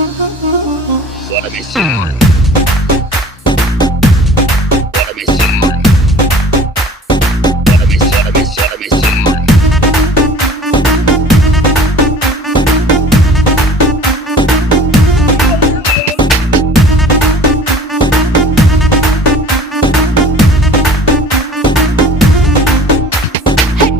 Wanna be seen. Wanna be seen. Wanna be seen. Wanna be seen.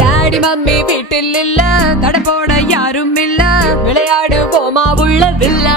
Daddy mummy வீட்டில் இல்ல, தடை போட யாரும் இல்ல, விளையாடு போமா உள்ள வில்ல.